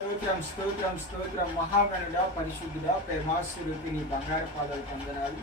స్తోత్రం స్తోత్రం స్తోత్రం మహాగణుడ పరిశుద్ధుడ ప్రేమాస్వరూపి నీ బంగారు పాదాలు పొందనాలు.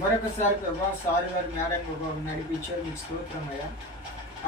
మరొకసారి ప్రభా సారి వారి మేడంగా నడిపించారు, మీకు స్తోత్రమయ్యా.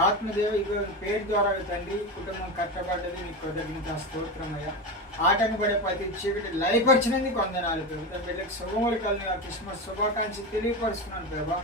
ఆత్మదేవ ఇగో పేరు ద్వారా తండ్రి కుటుంబం కట్టబడ్డది, నీకు కృతజ్ఞత స్తోత్రమయ్యా. ఆటంకపడే ప్రతి చీకటి లయపరిచినందుకు వందనాలు ప్రభు. తన బిడ్డకు శుభములు కలిగిన క్రిస్మస్ శుభాకాంక్షలు తెలియపరుస్తున్నాను ప్రభా.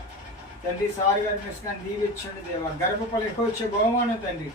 తండ్రి సారి గారి మిస్కాన్ని దీవించండి దేవా. గర్భఫలం ఎక్కువ వచ్చే బహుమానం తండ్రి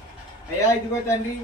అయ్యా. ఇదిగో తండ్రి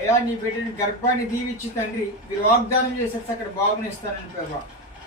అయ్యా, నీ బిడ్డని గర్భాన్ని దీవించి తండ్రి మీరు వాగ్దానం చేసేసి అక్కడ బాగునిస్తానని ప్రభా.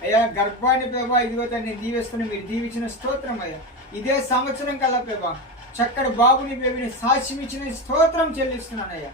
అయ్యా గర్భాన్ని ప్రభా ఇదిగో తండ్రి దీవిస్తున్న మీరు దీవించిన స్తోత్రం అయ్యా. ఇదే సంవత్సరం కల్లా ప్రభా చక్కటి బాబుని బేబిని సాక్ష్యం ఇచ్చిన స్తోత్రం చెల్లిస్తున్నానయ్యా.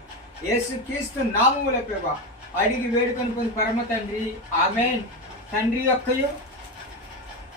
యేసు క్రీస్తు నామముల ప్రభా అడిగి వేడుకొని పొంది పరమ తండ్రి ఆమేన్. తండ్రి యొక్కయు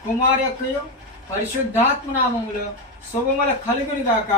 కుమారు యొక్కయు పరిశుద్ధాత్మ నామములో శుభముల కలుగుని గాక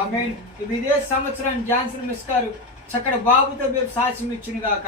ఆమేన్. ఇదే సంవత్సరం జాన్సన్ మిస్ గారు చక్కటి బాబుతో సాక్ష్యం ఇచ్చును గాక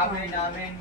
ఆమేన్ ఆమేన్.